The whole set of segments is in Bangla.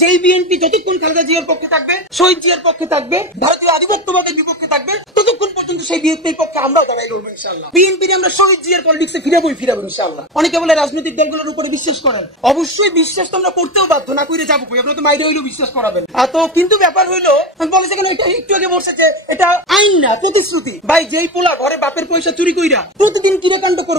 যেই বিএনপি যতক্ষণ খালেদা জিয়ার পক্ষে থাকবে, শহীদ জিয়ার পক্ষে থাকবে, ভারতীয় আধিপত্যবাদের বিপক্ষে থাকবে, ততক্ষণ পর্যন্ত সেই বিএনপির পক্ষে আমরাও দাঁড়াই রইব ইনশাআল্লাহ। বিএনপির আমরা শহীদ জিয়ার পলিটিক্সে ফিরাবো ইনশাআল্লাহ। অনেকে বলে রাজনৈতিক দলগুলোর উপরে বিশ্বাস করেন, অবশ্যই বিশ্বাস তো আমরা করতেও বাধ্য, না করে যাবো কই? আপনারা তো মাইরে হইলেও বিশ্বাস করাবেন। তো কিন্তু ব্যাপার হইলো, বলেছে কেন এটা একটু আগে বলছে যে এটা আইন না, প্রতিশ্রুতি। ভাই, যেই পোলা ঘরে বাপের পয়সা চুরি কইরা প্রতিদিন কিরাকাণ্ড করে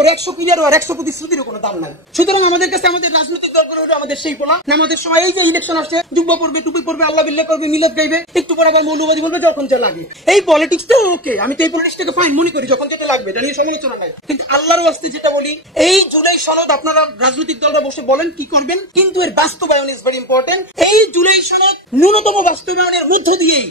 ওর 100 কিলার আর 100 প্রতিশ্রুতির কোনো দাম নাই। সুতরাং আমাদের কাছে আমাদের রাজনৈতিক দলগুলো হলো আমাদের সেই পোলা। আমাদের সময় এই যে ইলেকশন আসছে, যুব্ব পড়বে, টুপি পড়বে, আল্লাহ বিল্লাহ করবে, মিলাদ গাইবে, একটু পরে আবার মৌলবাদী বলবে যখন যা লাগে। এই পলিটিক্স তো ওকে, আমি তো এই পলিটিক্সটাকে ফাইন মনে করি, যখন যেটা লাগবে জানিয়ে সমালোচনা নাই। কিন্তু আল্লাহর ওয়াস্তে যেটা বলি, এই জুলাই সনদ আপনারা রাজনৈতিক দলরা বসে বলেন কি করবেন, কিন্তু এর বাস্তবায়ন ইজ ভেরি ইম্পর্টেন্ট। এই জুলাই সনদ ন্যূনতম বাস্তবায়নের মধ্য দিয়েই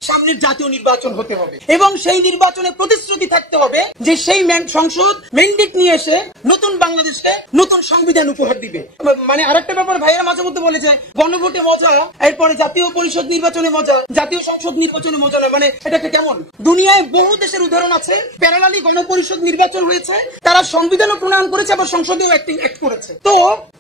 সামনের জাতীয় নির্বাচন হতে হবে এবং সেই নির্বাচনে প্রতিশ্রুতি থাকতে হবে যে সেই সংসদ ম্যান্ডেট নিয়ে এসে নতুন বাংলাদেশকে নতুন সংবিধান উপহার দিবে। মানে আরেকটা ব্যাপার ভাইয়েরা মাঝে মধ্যে বলে যায় গণভোটে মজা, এরপরে জাতীয় পরিষদ নির্বাচনে মজা, জাতীয় সংসদ নির্বাচনে মজা না। মানে এটাকে কেমন? দুনিয়ায় বহু দেশের উদাহরণ আছে, প্যারালালি গণপরিষদ নির্বাচন হয়েছে, তারা সংবিধানও প্রণয়ন করেছে, আবার সংসদেও অ্যাক্ট করেছে। তো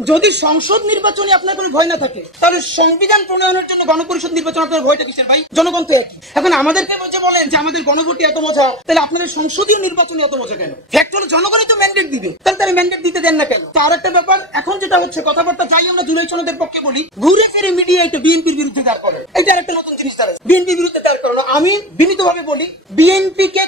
যদি সংসদ নির্বাচনে আপনার কোনো ভয় না থাকে, তাহলে সংবিধান প্রণয়নের জন্য গণপরিষদ নির্বাচন আপনার ভয়টা কিসের ভাই? জনগণ তো একই। এখন আমাদেরকে বলেন যে আমাদের গণভোটে এত মজা, তাহলে আপনাদের সংসদীয় নির্বাচনে এত মজা কেন? ফ্যাক্ট হলো জনগণই তো ম্যান্ডেট দিবে, তাহলে তারা ম্যান্ডেট দিতে দেন না কেন? তো আরেকটা ব্যাপার, এখন যেটা হচ্ছে কথাবার্তা যাই আমরা জুলাই সনদের পক্ষে বলি, ঘুরে ফিরে মিডিয়া এটা বিএনপির বিরুদ্ধে দাঁড় করে। এটা আরেকটা নতুন জিনিস দাঁড়ায়, বিএনপির বিরুদ্ধে দাঁড় করানো। আমি বিনীতভাবে বলি, বিএনপি কে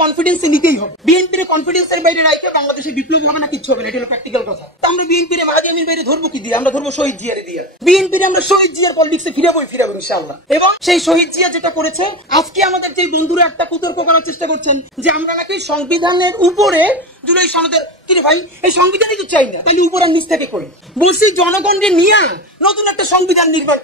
কনফিডেন্সে নিতেই হবে। বিএনপির কনফিডেন্সের বাইরে রাখে বাংলাদেশে বিপ্লব হবে না, কিচ্ছু হবে না, এটা হলো প্র্যাকটিক্যাল কথা। তো আমরা বিএনপির মাহাদি আমির বাইরে ধরবো কি দিয়ে? আমরা ধরবো শহীদ জিয়ারে দিয়ে। বিএনপির আমরা শহীদ জিয়ার পলিটিক্সে ফিরাবো ইনশাআল্লাহ। এবং সেই শহীদ জিয়া যেটা করেছে, আজকে আমাদের যে বন্ধুরা একটা কুতর্ক করার চেষ্টা করছেন যে আমরা নাকি সংবিধানের উপরে জুলাই সনদের, কিরে ভাই এই সংবিধানই তো চাই না, তাহলে উপর আর নিচ থেকে করি। বলছি জনগণকে নিয়ে নতুন একটা সংবিধান নির্মাণ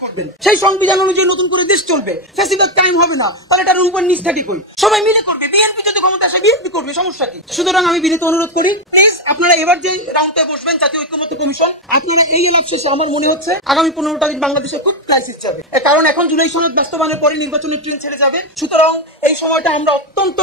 করবেন, সেই সংবিধান অনুযায়ী নতুন করে দেশ চলবে, ফ্যাসিবাদ টাইম হবে না, তাহলে এটার উপর নিচ থেকে করি, সবাই মিলে করবে। বিএনপি যদি ক্ষমতা আসে বিএনপি করবে, সমস্যা কি? সুতরাং আমি বিনীত অনুরোধ করি, প্লিজ আপনারা এবার যে রাউন্ডে বসবেন জাতীয় ঐক্যমত্য কমিশন, আপনারা এই এলাকা শেষে আমার মনে হচ্ছে আগামী 15টা দিন বাংলাদেশে খুব ক্রাইসিস যাবে, কারণ এখন জুলাই সনদ বাস্তবায়নের পরে নির্বাচনের ট্রেন ছেড়ে যাবে। সুতরাং এই সময়টা আমরা অত্যন্ত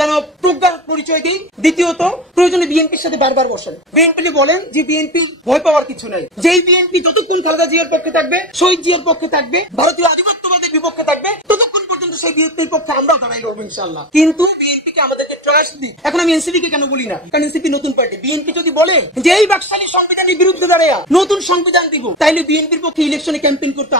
যেন প্রজ্ঞার পরিচয় দিই। দ্বিতীয়ত, প্রয়োজনে বিএনপির সাথে বারবার বসেন, বিএনপিকে বলেন যে বিএনপি ভয় পাওয়ার কিছু নাই। যেই বিএনপি যতক্ষণ খালেদা জিয়ার পক্ষে থাকবে, শহীদ জিয়ার পক্ষে থাকবে, ভারতীয় আধিপত্যবাদের বিপক্ষে থাকবে, ততক্ষণ পর্যন্ত সেই বিএনপির পক্ষে আমরা দাঁড়াই রইব ইনশাআল্লাহ। কিন্তু বিএনপিকে আমাদেরকে ট্রাস্ট দিই। এখন আমি এনসিপি কে কেন বলি না, কারণ এনসিপি নতুন পার্টি। বিএনপি যদি বলে যে এই বাকশালী সংবিধানের বিরুদ্ধে দাঁড়ায় নতুন সংবিধান দিব, তাইলে বিএনপির পক্ষে ইলেকশনে ক্যাম্পেইন করতে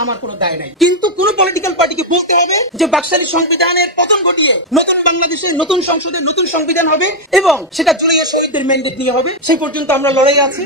আমার কোনো দায় নাই। কিন্তু কোন পলিটিক্যাল পার্টিকে বলতে হবে যে বাকশালী সংবিধানের পতন ঘটিয়ে নতুন বাংলাদেশে নতুন সংসদে নতুন সংবিধান হবে এবং সেটা জুলাইয়ের শহীদদের ম্যান্ডেট নিয়ে হবে। সেই পর্যন্ত আমরা লড়াই আছি।